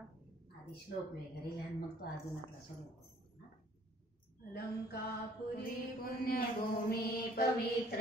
आधी श्लोक वगैरे घ्या मग तो अजूनतला सुरू. अलंकापुरी पुण्यभूमी पवित्र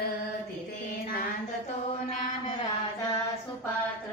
तिथे नांदतो ज्ञानराजा सुपात्र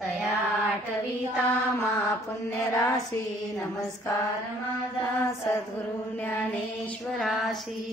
तया आठविता मा पुण्यराशी नमस्कार माझा सद्गुरु ज्ञानेश्वराशी.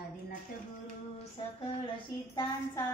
आदिनाथ गुरु सकळ सिद्धांचा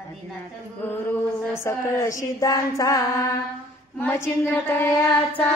आदिनाथ गुरु सकळ सिद्धांचा मच्छिंद्र तयाचा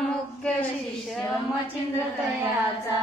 मुख्य शिष्य मच्छिंद्र तयाचा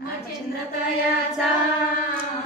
मच्छिंद्र तयाचा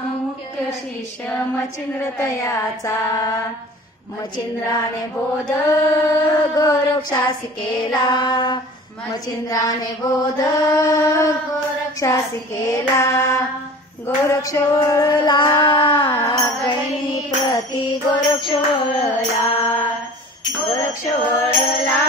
मुख्य शिष्य मच्छिंद्र तयाचा. मच्छिंद्राने बोध गोरक्षासी केला मच्छिंद्राने बोध गोरक्षासी केला. गोरक्ष वळला गैनी प्रती गोरक्ष वळला गोरक्ष वळला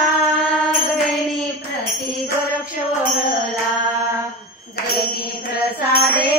गैनी प्रती गोरक्ष वळला. गैनी प्रसादे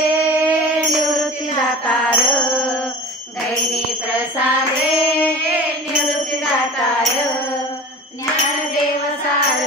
निवृत्ती दातार गैनी प्रसादे निवृत्ती दातार. ज्ञानदेव सार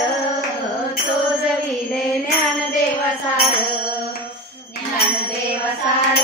चोजविले ज्ञानदेव सार ज्ञानदेव सार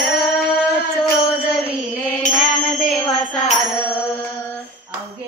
चोजविले ज्ञानदेव सार. अवघे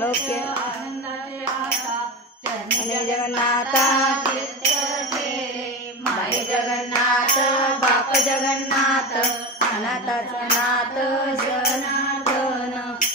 लोके आनंदाचे आता चरणी जगन्नाथा माय जगन्नाथ बाप जगन्नाथ अनाथाचं नाथ जनार्दन.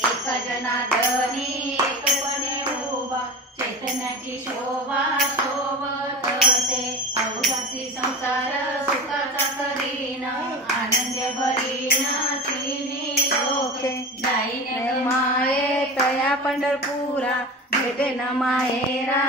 एक जनार्दनी एकपणे उभा चैतन्याची शोभा शोभत असे. अवघाची संसार सुखाचा करीन आनंद भरीन तिन्ही लोके. जाईने माये तया पंढरपुरा भेटे न माहेरा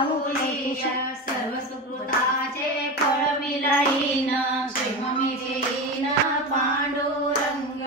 अनुकुलेशा. सर्व सुकृताचे फळ मिलाईन श्रीममी देईन पांडुरंग.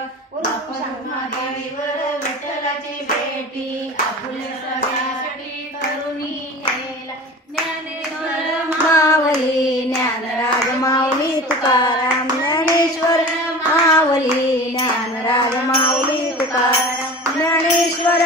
महादेवीवर विठ्ठलाची भेटी आपुल्या सगळ्यासाठी करुणी केला. ज्ञानेश्वर मावली ज्ञानराज माऊली तुकाराम ज्ञानेश्वर माऊली ज्ञानराज माऊली तुकाराम ज्ञानेश्वर